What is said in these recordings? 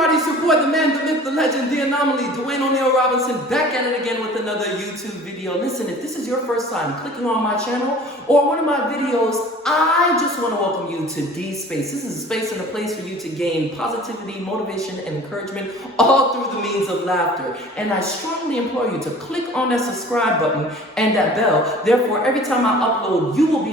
everybody? It's your boy, the man, the myth, the legend, the anomaly, Dwayne O'Neal Robinson, back at it again with another YouTube video. Listen, if this is your first time clicking on my channel or one of my videos, I just want to welcome you to DOR'S Space. This is a space and a place for you to gain positivity, motivation, and encouragement, all through the means of laughter. And I strongly implore you to click on that subscribe button and that bell. Therefore, every time I upload, you will be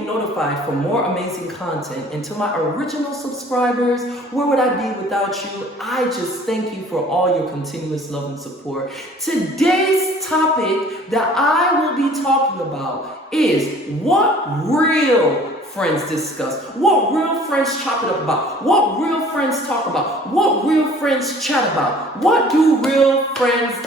notified for more amazing content. And to my original subscribers, where would I be without you? I just thank you for all your continuous love and support. Today's topic that I will be talking about is what real friends discuss, what real friends chop it up about, what real friends talk about, what real friends chat about, what do real friends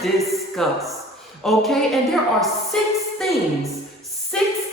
discuss? Okay, and there are 6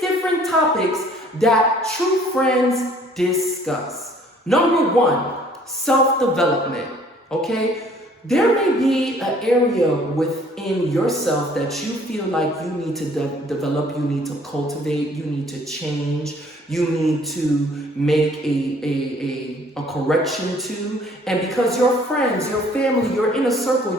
different topics that true friends discuss. Number 1, self-development. Okay, there may be an area within yourself that you feel like you need to develop, you need to cultivate, you need to change, you need to make a correction to. And because your friends, your family, your inner circle,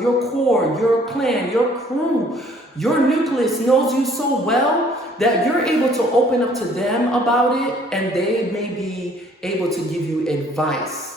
your core, your clan, your crew, your nucleus knows you so well that you're able to open up to them about it, and they may be able to give you advice.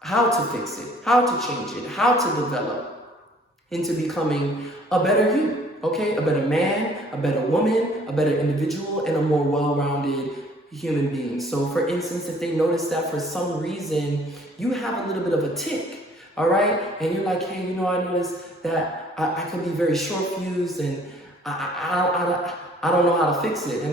How to fix it, how to change it, how to develop into becoming a better you, okay? A better man, a better woman, a better individual, and a more well-rounded human being. So for instance, if they notice that for some reason you have a little bit of a tick, all right? And you're like, hey, I noticed that I can be very short-fused and I don't know how to fix it. And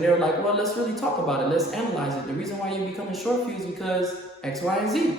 they're like, well, let's really talk about it. Let's analyze it. The reason why you're becoming short-fused is because X, Y, and Z.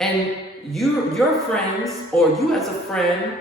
And your friends, or you as a friend,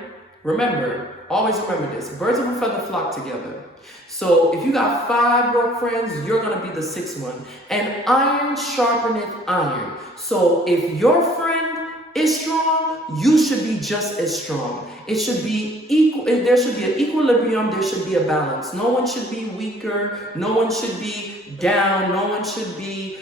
always remember this, birds of a feather flock together. So if you got 5 broke friends, you're gonna be the 6th one. And iron sharpeneth iron. So if your friend is strong, you should be just as strong. It should be equal. There should be an equilibrium. There should be a balance. No one should be weaker. No one should be down. No one should be,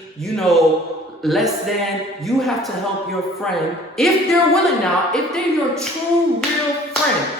less than. You have to help your friend if they're willing. Now, if they're your true real friend,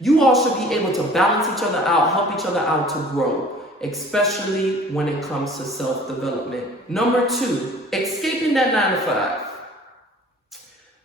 you all should be able to balance each other out, help each other out to grow, especially when it comes to self-development. Number 2, escaping that 9 to 5.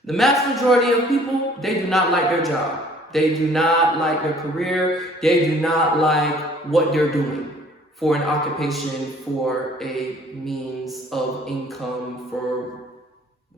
The vast majority of people, they do not like their job. They do not like their career. They do not like what they're doing for an occupation, for a means of income, for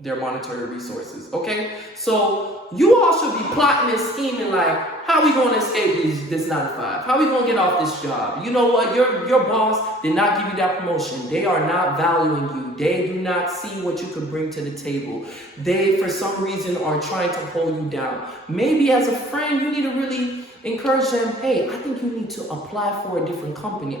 their monetary resources, okay? So you all should be plotting and scheming like, how are we going to escape this 9 to 5? How are we going to get off this job? You know what? Your boss did not give you that promotion. They are not valuing you. They do not see what you could bring to the table. They, for some reason, are trying to hold you down. Maybe as a friend, you need to really encourage them, hey, I think you need to apply for a different company.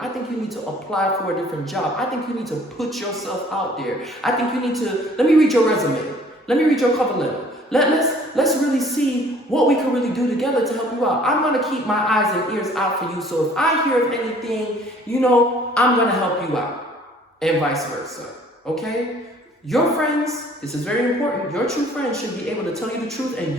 I think you need to apply for a different job. I think you need to put yourself out there. I think you need to, let me read your resume. Let me read your cover letter. Let's really see what we can really do together to help you out. I'm going to keep my eyes and ears out for you. So if I hear of anything, I'm going to help you out, and vice versa. Okay? Your friends, this is very important. Your true friends should be able to tell you the truth, and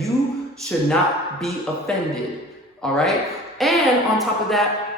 you should not be offended. All right? And on top of that,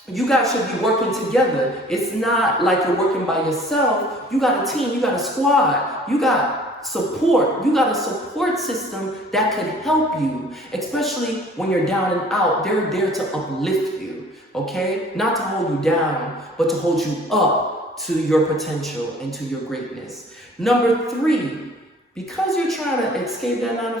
you guys should be working together. It's not like you're working by yourself. You got a team, you got a squad, you got support. You got a support system that could help you, especially when you're down and out. They're there to uplift you, okay? Not to hold you down, but to hold you up to your potential and to your greatness. Number 3, because you're trying to escape that 9 to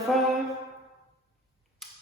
5,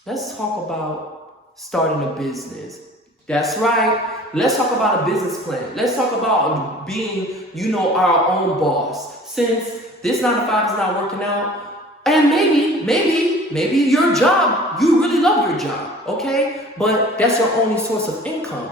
let's talk about starting a business. That's right. Let's talk about a business plan. Let's talk about being, our own boss. Since this 9 to 5 is not working out, and maybe your job, you really love your job, okay? But that's your only source of income.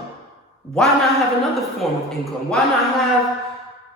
Why not have another form of income? Why not have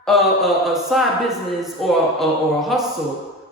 a side business or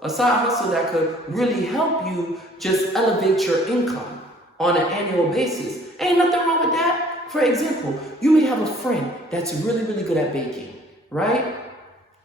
a side hustle that could really help you just elevate your income on an annual basis? Ain't nothing wrong with that. For example, you may have a friend that's really, really good at baking, right?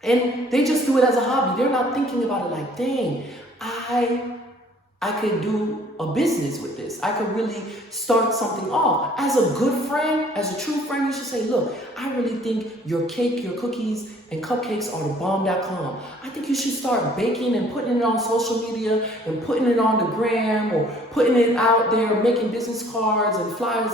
And they just do it as a hobby. They're not thinking about it like, dang, I could do a business with this. I could really start something off. As a good friend, as a true friend, you should say, look, I really think your cake, your cookies, and cupcakes are the bomb.com. I think you should start baking and putting it on social media and putting it on the gram or putting it out there, making business cards and flyers.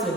And,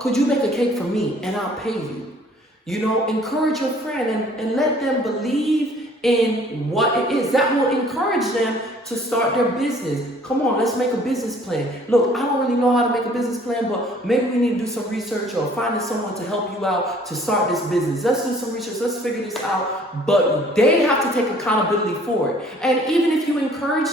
could you make a cake for me and I'll pay you? Encourage your friend and let them believe in what it is. That will encourage them to start their business. Come on, let's make a business plan. Look, I don't really know how to make a business plan, but maybe we need to do some research or finding someone to help you out to start this business. Let's do some research. Let's figure this out. But they have to take accountability for it. And even if you encourage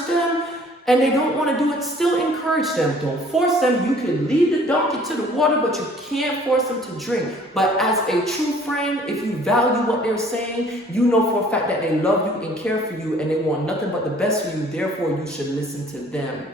them and they don't want to do it, still encourage them. Don't force them. You can lead the donkey to the water, but you can't force them to drink. But as a true friend, if you value what they're saying, you know for a fact that they love you and care for you and they want nothing but the best for you. Therefore, you should listen to them.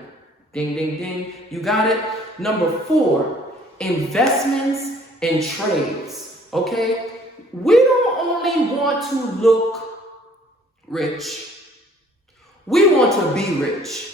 Ding, ding, ding. You got it? Number 4, investments and trades. Okay? We don't only want to look rich. We want to be rich.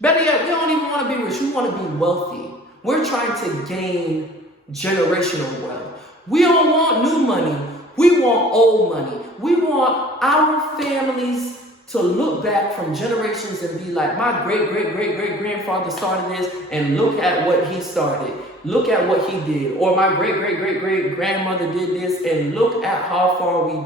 Better yet, we don't even want to be rich. We want to be wealthy. We're trying to gain generational wealth. We don't want new money. We want old money. We want our families to look back from generations and be like, my great-great-great-great-grandfather started this, and look at what he started. Look at what he did. Or my great-great-great-great-grandmother did this, and look at how far we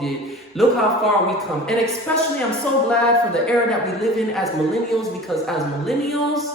did. Look how far we come. And especially, I'm so glad for the era that we live in as millennials, because as millennials,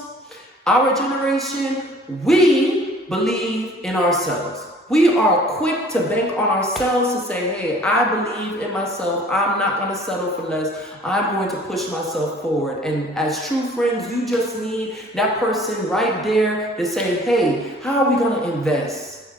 our generation, we believe in ourselves. We are quick to bank on ourselves to say, hey, I believe in myself. I'm not going to settle for less. I'm going to push myself forward. And as true friends, you just need that person right there to say, hey, how are we going to invest?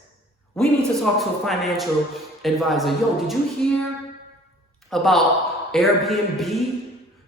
We need to talk to a financial advisor. Yo, did you hear about Airbnb?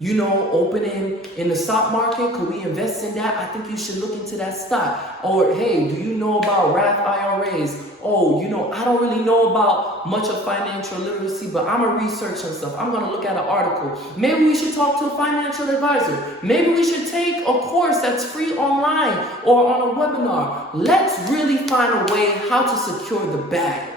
Opening in the stock market, could we invest in that? I think you should look into that stock. Or, hey, do you know about Roth IRAs? Oh, I don't really know about much of financial literacy, but I'm going to research some stuff. I'm going to look at an article. Maybe we should talk to a financial advisor. Maybe we should take a course that's free online or on a webinar. Let's really find a way how to secure the bag.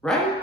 Right?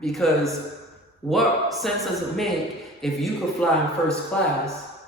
Because what sense does it make if you could fly in first class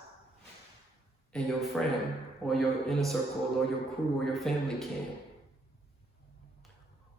and your friend or your inner circle or your crew or your family can't?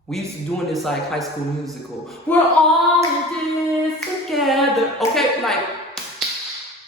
We used to doing this like High School Musical. We're all in this together. Okay,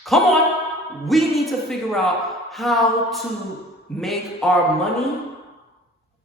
come on. We need to figure out how to make our money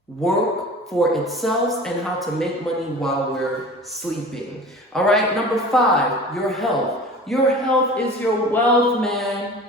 work for itself and how to make money while we're sleeping. All right, number 5, your health. Your health is your wealth, man.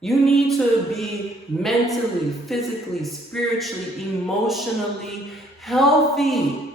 You need to be mentally, physically, spiritually, emotionally healthy.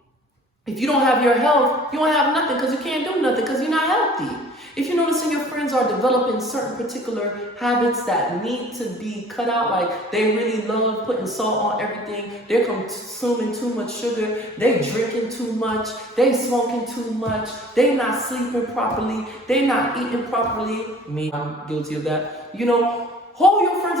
If you don't have your health, you don't have nothing because you can't do nothing because you're not healthy. If you're noticing your friends are developing certain particular habits that need to be cut out, like they really love putting salt on everything, they're consuming too much sugar, they drinking too much, they smoking too much, they not sleeping properly, they not eating properly. Me, I'm guilty of that. Hold your friends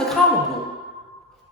accountable.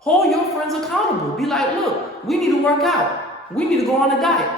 Hold your friends accountable. Be like, look, we need to work out. We need to go on a diet.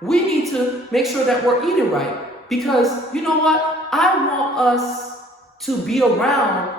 We need to make sure that we're eating right. Because you know what? I want us to be around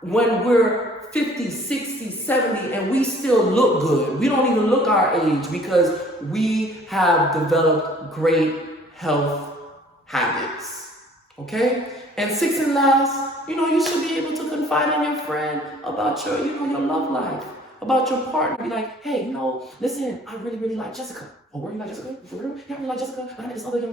when we're 50, 60, 70, and we still look good. We don't even look our age because we have developed great health habits. Okay? And 6th and last, you should be able to confide in your friend about your, your love life, about your partner. Be like, hey, listen, I really, really like Jessica. Oh, were you like Jessica? For real? Yeah, I really like Jessica. I met this other young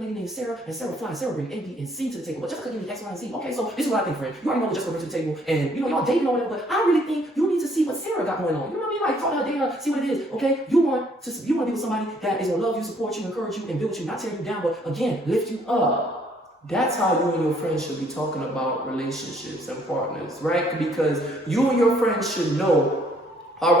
lady named Sarah, and Sarah flies. Sarah brings A, B, and C to the table. But Jessica gives me X, Y, and Z. Okay, so this is what I think, friend. You already know what Jessica brings to the table, and y'all dating or whatever, but I really think you need to see what Sarah got going on. You know what I mean? Like, talk to her, date her, see what it is, okay? You want to be with somebody that is going to love you, support you, encourage you, and build you, not tear you down, but again, lift you up. That's how you and your friends should be talking about relationships and partners, right? Because you and your friends should know, all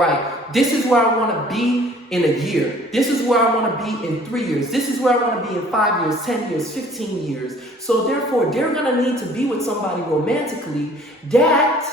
right, this is where I want to be in a year. This is where I want to be in 3 years. This is where I want to be in 5 years, 10 years, 15 years. So therefore, they're going to need to be with somebody romantically that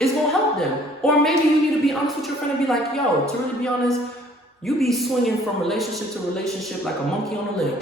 is going to help them. Or maybe you need to be honest with your friend and be like, yo, to really be honest, you be swinging from relationship to relationship like a monkey on a limb.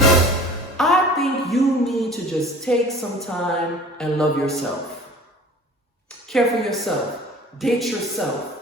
I think you need to just take some time and love yourself. Care for yourself. Date yourself.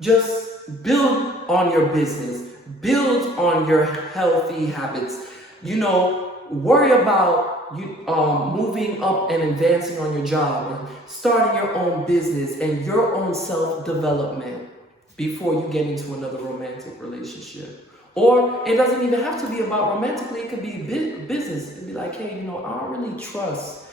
Just build on your business. Build on your healthy habits. Worry about moving up and advancing on your job and starting your own business and your own self-development before you get into another romantic relationship. Or it doesn't even have to be about romantically. It could be business. It'd be like, hey, I don't really trust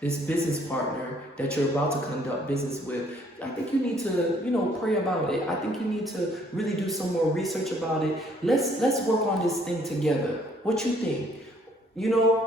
this business partner that you're about to conduct business with. I think you need to, pray about it. I think you need to really do some more research about it. Let's work on this thing together. What you think?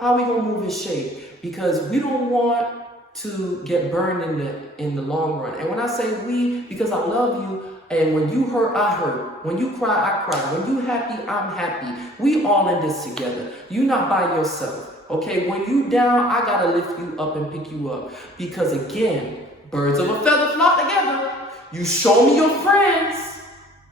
How we gonna move in shape? Because we don't want to get burned in the long run. And when I say we, because I love you, and when you hurt, I hurt. When you cry, I cry. When you happy, I'm happy. We all in this together. You're not by yourself. Okay, when you down, I gotta lift you up and pick you up. Because again, birds of a feather flock together. You show me your friends,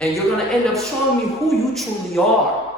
and you're gonna end up showing me who you truly are.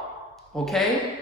Okay?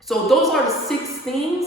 So those are the 6 things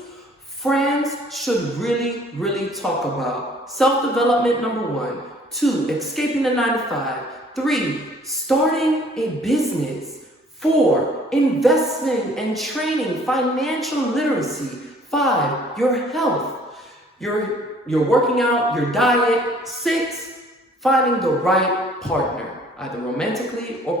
friends should really, really talk about. Self-development, number 1. 2, escaping the 9 to 5. 3, starting a business. 4, investing and training, financial literacy. 5, your health, your working out, your diet. 6, finding the right partner, either romantically or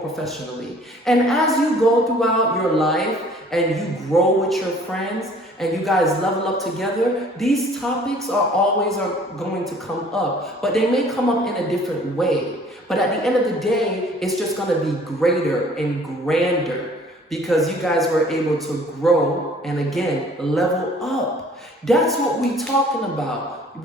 professionally. And as you go throughout your life and you grow with your friends and you guys level up together, these topics are always going to come up, but they may come up in a different way. But at the end of the day, it's just going to be greater and grander because you guys were able to grow and again, level up. That's what we're talking about.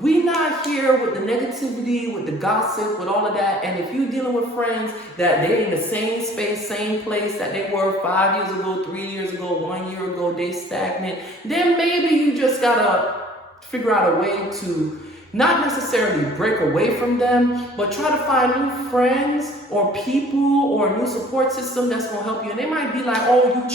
We're not here with the negativity, with the gossip, with all of that. And if you're dealing with friends that they're in the same space, same place that they were 5 years ago, 3 years ago, 1 year ago, they stagnant, then maybe you just gotta figure out a way to not necessarily break away from them, but try to find new friends or people or a new support system that's going to help you. And they might be like, oh, you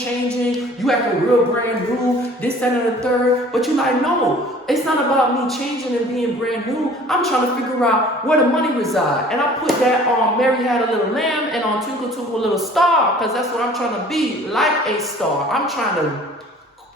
changing, you acting real brand new, this, that, and the third. But you're like, no, it's not about me changing and being brand new. I'm trying to figure out where the money reside. And I put that on Mary Had a Little Lamb and on Twinkle Twinkle Little Star because that's what I'm trying to be, like a star. I'm trying to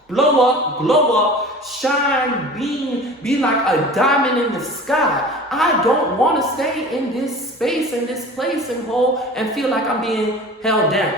glow up, shine, beam, be like a diamond in the sky. I don't want to stay in this space, in this place and hole and feel like I'm being held down.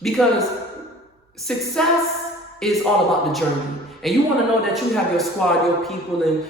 Because success is all about the journey. And you want to know that you have your squad, your people, and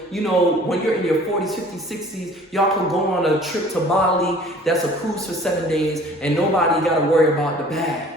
when you're in your 40s, 50s, 60s, y'all can go on a trip to Bali. That's a cruise for 7 days and nobody got to worry about the bag.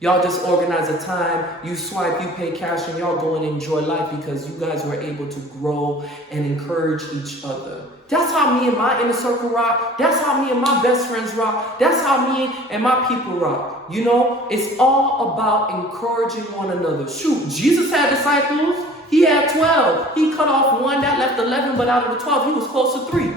Y'all just organize a time, you swipe, you pay cash, and y'all go and enjoy life because you guys were able to grow and encourage each other. That's how me and my inner circle rock. That's how me and my best friends rock. That's how me and my people rock. It's all about encouraging one another. Shoot, Jesus had disciples. He had 12. He cut off 1, that left 11, but out of the 12, he was close to 3.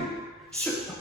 Shoot.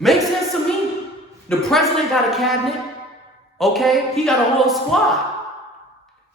Makes sense to me. The president got a cabinet. Okay, he got a whole squad.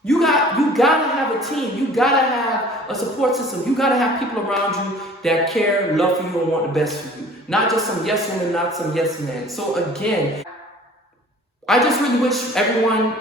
You gotta have a team. You gotta have a support system. You gotta have people around you that care, love for you, and want the best for you. Not just some yes women, not some yes men. So again, I just really wish everyone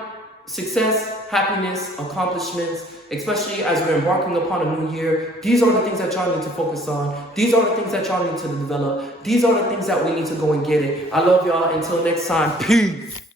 success, happiness, accomplishments, especially as we're embarking upon a new year. These are the things that y'all need to focus on. These are the things that y'all need to develop. These are the things that we need to go and get it. I love y'all. Until next time, peace.